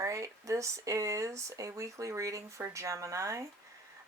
Alright, this is a weekly reading for Gemini.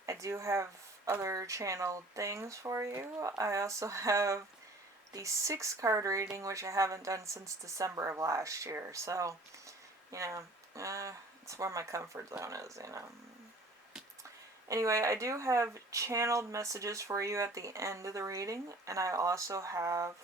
I do have other channeled things for you. I also have the 6 card reading, which I haven't done since December of last year. So, you know, it's where my comfort zone is, you know. Anyway, I do have channeled messages for you at the end of the reading, and I also have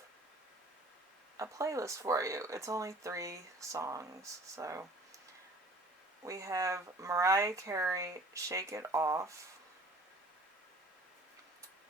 a playlist for you. It's only 3 songs, so we have Mariah Carey-Shake It Off.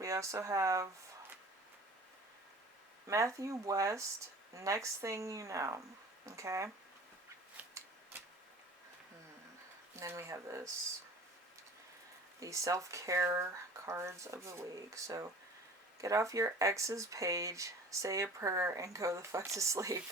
We also have Matthew West, Next Thing You Know. Okay? And then we have the self-care cards of the week. So, get off your ex's page, say a prayer, and go the fuck to sleep.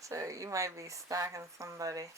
So, you might be stalking somebody.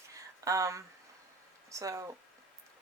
So,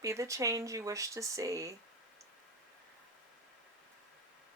be the change you wish to see.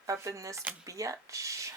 Up in this bitch.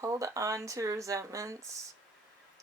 Hold on to resentments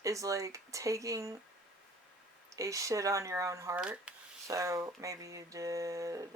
is like taking a shit on your own heart. So maybe you did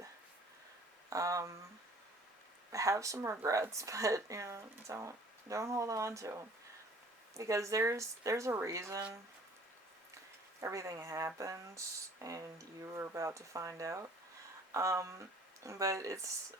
have some regrets, but you know, don't hold on to them, because there's a reason everything happens, and you are about to find out. But it's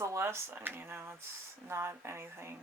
a lesson, you know. It's not anything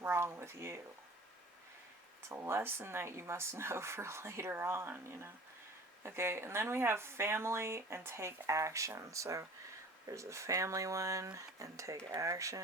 wrong with you. It's a lesson that you must know for later on, you know. Okay, and then we have family and take action. So there's a family one and take action.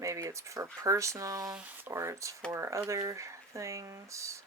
Maybe it's for personal or it's for other things.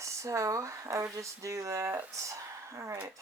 So I would just do that. Alright.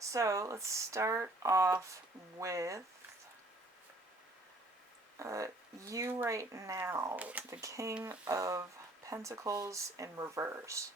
So let's start off with you right now, the King of Pentacles in reverse.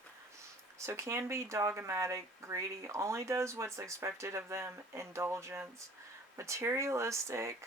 So can be dogmatic, greedy, only does what's expected of them, indulgence, materialistic,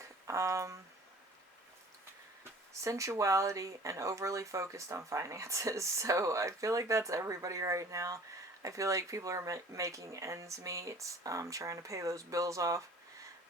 sensuality, and overly focused on finances. So I feel like that's everybody right now. I feel like people are making ends meet, trying to pay those bills off.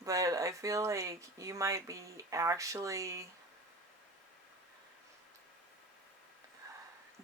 But I feel like you might be actually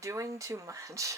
doing too much.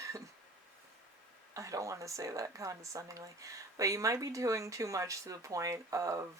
I don't want to say that condescendingly, but you might be doing too much to the point of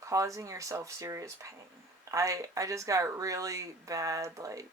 causing yourself serious pain. I just got really bad, like,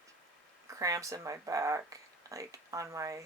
cramps in my back, like, on my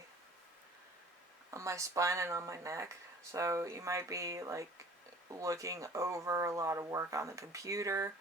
spine and on my neck. So you might be, like, looking over a lot of work on the computer,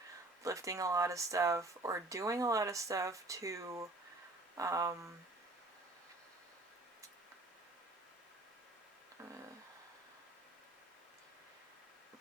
lifting a lot of stuff, or doing a lot of stuff to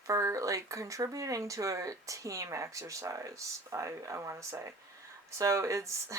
for like contributing to a team exercise, I want to say. So it's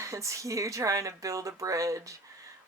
you trying to build a bridge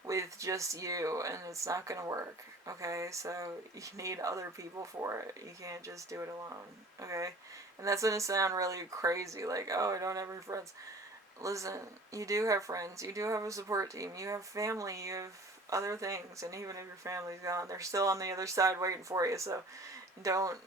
with just you, and it's not going to work. Okay, so you need other people for it. You can't just do it alone. Okay, and that's going to sound really crazy, like, oh, I don't have any friends. Listen, you do have friends. You do have a support team. You have family. You have other things, and even if your family's gone, they're still on the other side waiting for you. So don't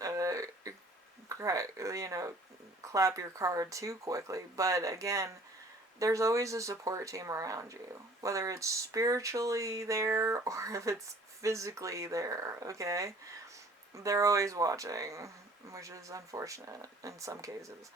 clap your card too quickly. But again, there's always a support team around you, whether it's spiritually there or if it's physically there. Okay, they're always watching, which is unfortunate in some cases.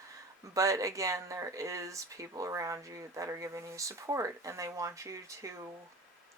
But again, there is people around you that are giving you support, and they want you to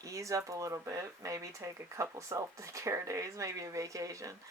ease up a little bit, maybe take a couple self-care days, maybe a vacation.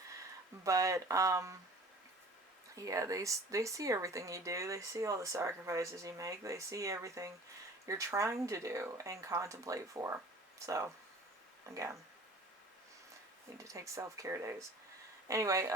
But yeah, they see everything you do. They see all the sacrifices you make. They see everything you're trying to do and contemplate for. So, again, need to take self-care days. Anyway,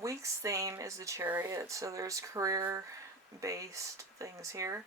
week's theme is the Chariot. So there's career-based things here.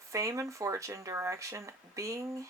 Fame and fortune, direction, being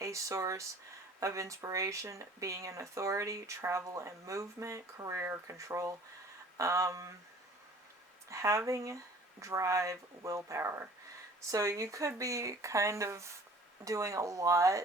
a source of inspiration, being an authority, travel and movement, career control, having drive, willpower. So you could be kind of doing a lot,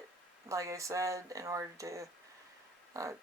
like I said, in order to uh,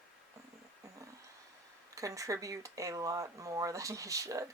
contribute a lot more than you should.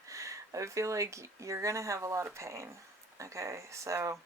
I feel like you're gonna have a lot of pain. Okay, so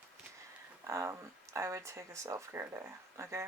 I would take a self-care day. Okay,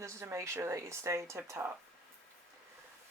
just to make sure that you stay tip top.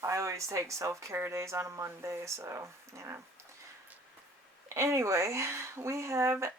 I always take self-care days on a Monday, so you know. Anyway, we have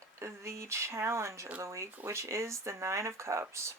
the challenge of the week, which is the Nine of Cups.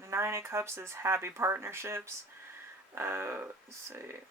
The Nine of Cups is happy partnerships. Let's see.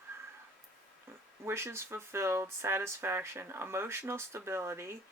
Wishes fulfilled, satisfaction, emotional stability,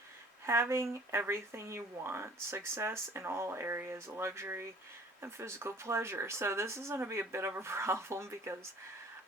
having everything you want, success in all areas, luxury, and physical pleasure. So this is going to be a bit of a problem because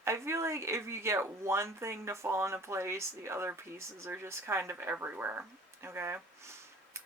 I feel like if you get one thing to fall into place, the other pieces are just kind of everywhere. Okay?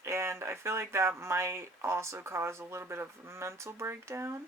And I feel like that might also cause a little bit of mental breakdown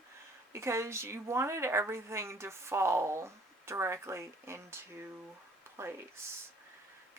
because you wanted everything to fall directly into place.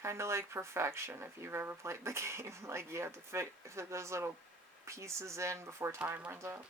Kind of like perfection, if you've ever played the game. Like, you have to fit those little pieces in before time runs out.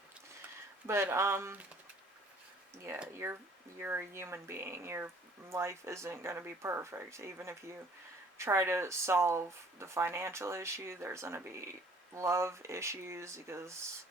But, yeah, you're a human being. Your life isn't going to be perfect. Even if you try to solve the financial issue, there's going to be love issues because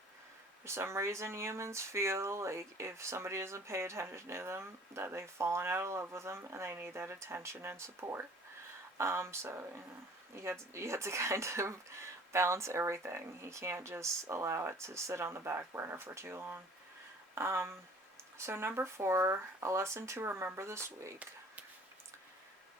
for some reason humans feel like if somebody doesn't pay attention to them, that they've fallen out of love with them and they need that attention and support. So, you know, you have to kind of balance everything. You can't just allow it to sit on the back burner for too long. So number 4, a lesson to remember this week.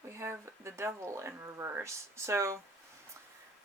We have the devil in reverse. So,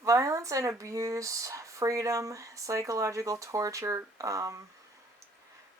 violence and abuse, freedom, psychological torture,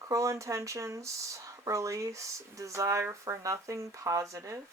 cruel intentions, release, desire for nothing positive,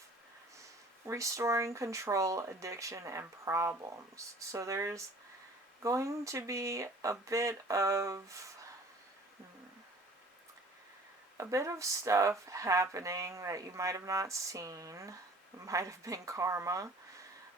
restoring control, addiction, and problems. So there's going to be a bit of stuff happening that you might have not seen. It might have been karma.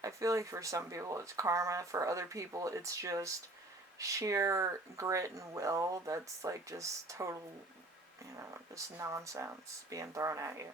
I feel like for some people it's karma. For other people it's just sheer grit and will that's like just total, just nonsense being thrown at you.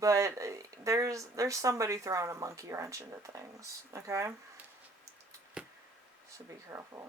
But there's somebody throwing a monkey wrench into things, okay? So be careful.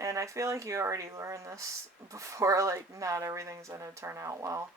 And I feel like you already learned this before, like, not everything's gonna turn out well.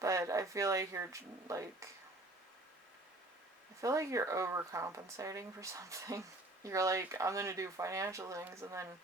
But I feel like you're overcompensating for something. You're like, I'm gonna do financial things, and then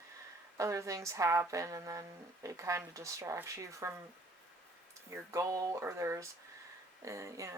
other things happen, and then it kind of distracts you from your goal, or there's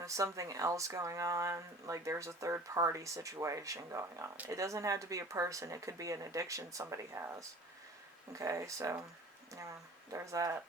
something else going on, like there's a third party situation going on. It doesn't have to be a person, it could be an addiction somebody has. Okay, so, there's that.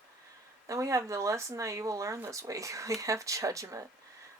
Then we have the lesson that you will learn this week. We have judgment.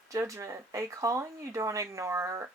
Judgment, a calling you don't ignore,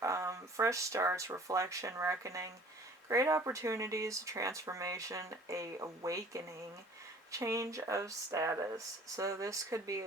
fresh starts, reflection, reckoning, great opportunities, transformation, a awakening, change of status. So this could be,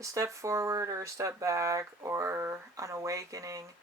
a step forward or a step back, or an awakening,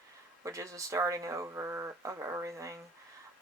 which is a starting over of everything.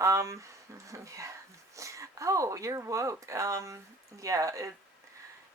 Yeah. Oh, you're woke. Yeah,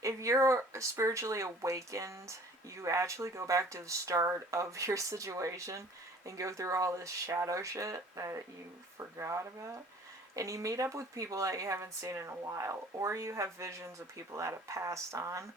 if you're spiritually awakened, you actually go back to the start of your situation and go through all this shadow shit that you forgot about. And you meet up with people that you haven't seen in a while, or you have visions of people that have passed on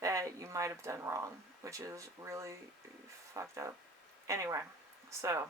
that you might have done wrong, which is really fucked up. Anyway, so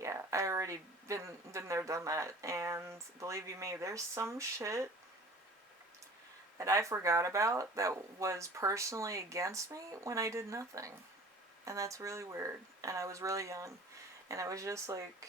yeah, I already been there, done that, and believe you me, there's some shit that I forgot about that was personally against me when I did nothing, and that's really weird. And I was really young, and I was just like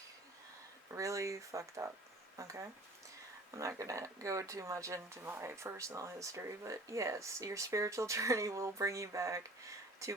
really fucked up. Okay. I'm not going to go too much into my personal history, but yes, your spiritual journey will bring you back to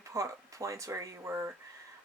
points where you were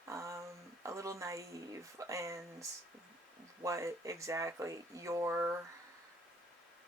a little naive and what exactly your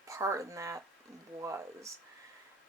part in that was.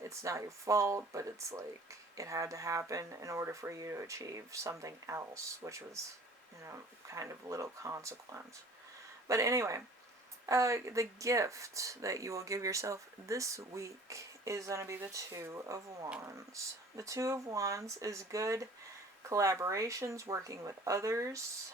It's not your fault, but it's like it had to happen in order for you to achieve something else, which was, kind of little consequence. But anyway, The gift that you will give yourself this week is going to be the Two of Wands. The Two of Wands is good collaborations, working with others,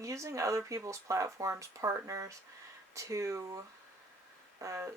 using other people's platforms, partners, to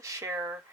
share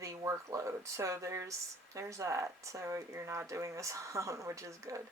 the workload. So there's that. So you're not doing this alone, which is good.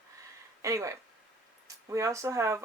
Anyway, we also have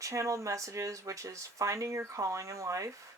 channeled messages, which is finding your calling in life,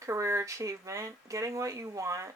career achievement, getting what you want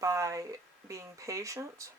by being patient,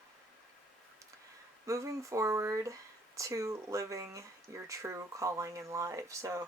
moving forward to living your true calling in life. So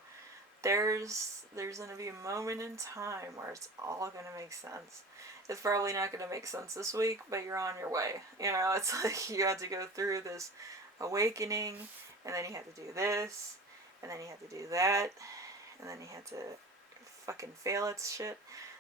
there's going to be a moment in time where it's all going to make sense. It's probably not going to make sense this week, but you're on your way. You know, it's like you had to go through this awakening, and then you had to do this, and then you had to do that, and then you had to fucking fail at shit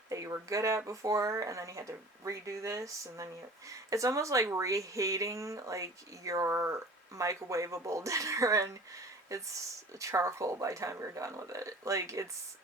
that you were good at before, and then you had to redo this, and then it's almost like reheating, like, your microwavable dinner, and it's charcoal by the time you're done with it. Like, it's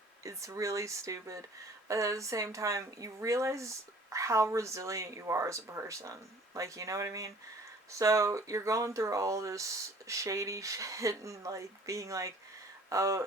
really stupid, but at the same time, you realize how resilient you are as a person. Like, you know what I mean? So, you're going through all this shady shit and, like, being like, oh,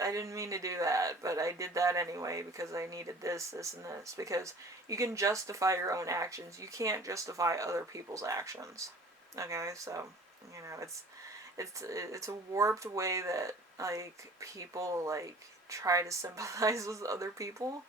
I didn't mean to do that, but I did that anyway because I needed this, this, and this. Because you can justify your own actions. You can't justify other people's actions. Okay? So, you know, it's a warped way that, like, people, like, try to sympathize with other people,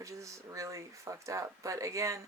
which is really fucked up. But again,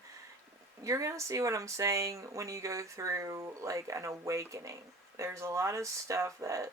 you're gonna see what I'm saying when you go through, like, an awakening. There's a lot of stuff that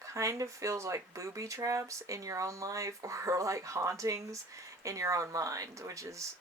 kind of feels like booby traps in your own life, or like hauntings in your own mind, which is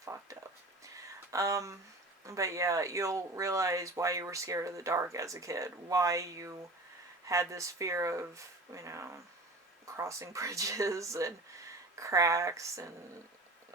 fucked up. But yeah, you'll realize why you were scared of the dark as a kid, why you had this fear of, you know, crossing bridges and cracks and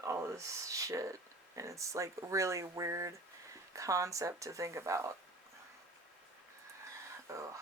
all this shit. And it's like really weird concept to think about. Ugh.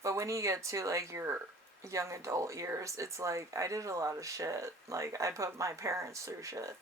But when you get to, like, your young adult years, it's like, I did a lot of shit. Like, I put my parents through shit.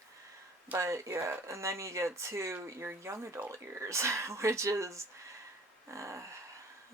But, yeah, and then you get to your young adult years, which is,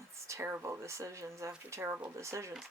it's terrible decisions after terrible decisions.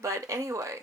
But anyway,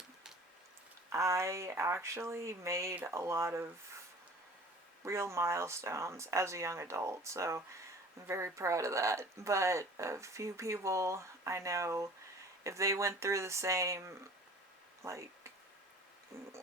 I actually made a lot of real milestones as a young adult, so I'm very proud of that. But a few people I know, if they went through the same, like,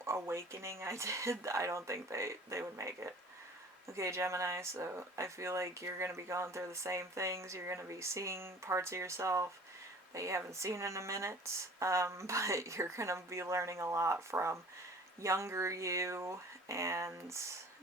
awakening I did, I don't think they would make it. Okay, Gemini, so I feel like you're going to be going through the same things. You're going to be seeing parts of yourself that you haven't seen in a minute, but you're going to be learning a lot from younger you and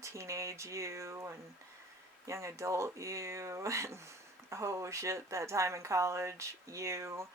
teenage you and young adult you and oh shit, that time in college you.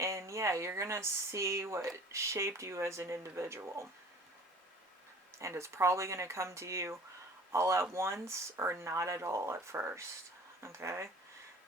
And yeah, you're gonna see what shaped you as an individual. And it's probably gonna come to you all at once or not at all at first. Okay?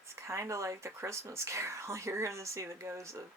It's kind of like the Christmas Carol. You're gonna see the ghosts of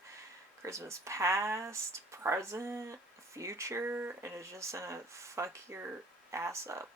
Christmas past, present, future, and it's just gonna fuck your ass up.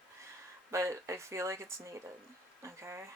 But I feel like it's needed. Okay?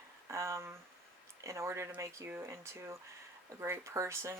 In order to make you into a great person.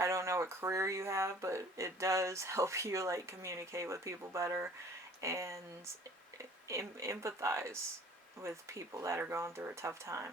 I don't know what career you have, but it does help you, like, communicate with people better and empathize with people that are going through a tough time.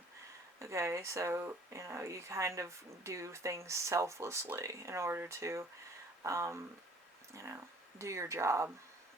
Okay, so, you know, you kind of do things selflessly in order to, you know, do your job.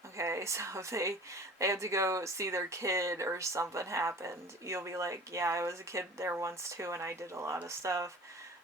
Okay, so if they have to go see their kid or something happened, you'll be like, yeah, I was a kid there once too, and I did a lot of stuff.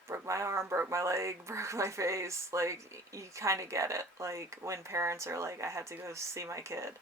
Broke my arm, broke my leg, broke my face. Like, you kind of get it. Like, when parents are like, I had to go see my kid,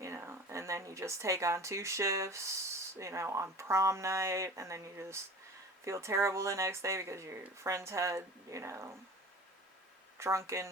you know, and then you just take on 2 shifts, you know, on prom night, and then you just feel terrible the next day because your friends had, you know, drunken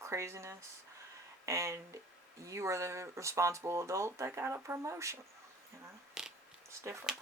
craziness, and you are the responsible adult that got a promotion, you know. It's different.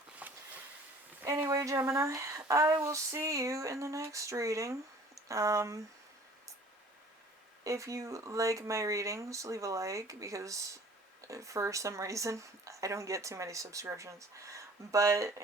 Anyway, Gemini, I will see you in the next reading. if you like my readings, leave a like, because for some reason I don't get too many subscriptions. But,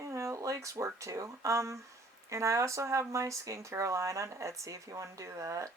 likes work too. And I also have my skincare line on Etsy if you want to do that.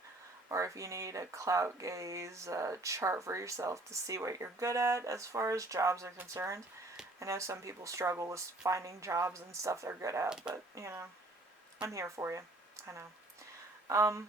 Or if you need a clout gaze chart for yourself to see what you're good at as far as jobs are concerned. I know some people struggle with finding jobs and stuff they're good at, but, I'm here for you. I know.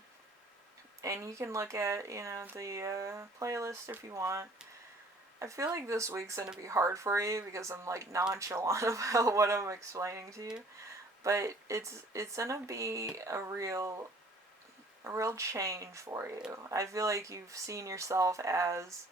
And you can look at, the playlist if you want. I feel like this week's going to be hard for you because I'm, like, nonchalant about what I'm explaining to you. But it's going to be a real change for you. I feel like you've seen yourself as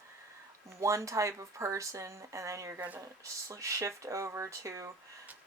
one type of person, and then you're going to shift over to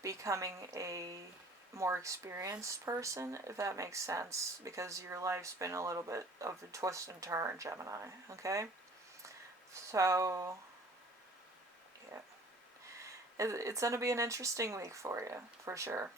becoming a more experienced person, if that makes sense, because your life's been a little bit of a twist and turn, Gemini, okay? So, yeah. It's going to be an interesting week for you, for sure.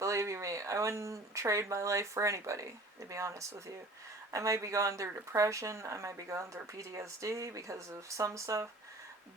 Believe you me, I wouldn't trade my life for anybody, to be honest with you. I might be going through depression, I might be going through PTSD because of some stuff,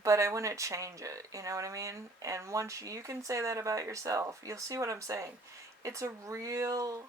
but I wouldn't change it, you know what I mean? And once you can say that about yourself, you'll see what I'm saying. It's a real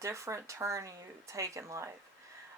different turn you take in life.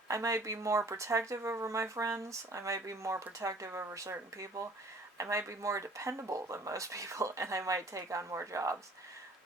I might be more protective over my friends, I might be more protective over certain people, I might be more dependable than most people, and I might take on more jobs.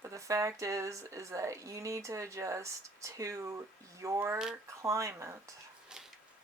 But the fact is that you need to adjust to your climate,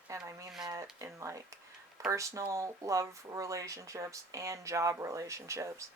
and I mean that in, like, personal love relationships and job relationships,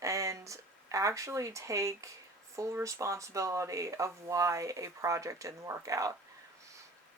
and actually take full responsibility of why a project didn't work out.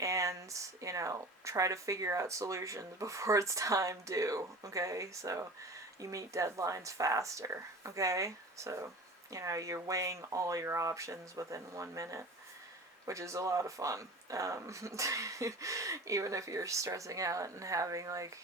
And, try to figure out solutions before it's time due, okay? So you meet deadlines faster, okay? So, you're weighing all your options within 1 minute, which is a lot of fun. Even if you're stressing out and having, like,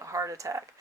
a heart attack.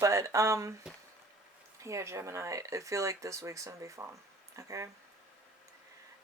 But, yeah, Gemini, I feel like this week's gonna be fun, okay?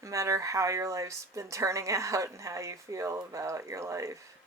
No matter how your life's been turning out and how you feel about your life,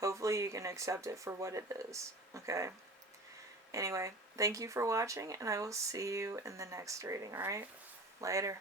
hopefully you can accept it for what it is, okay? Anyway, thank you for watching, and I will see you in the next reading, alright? Later.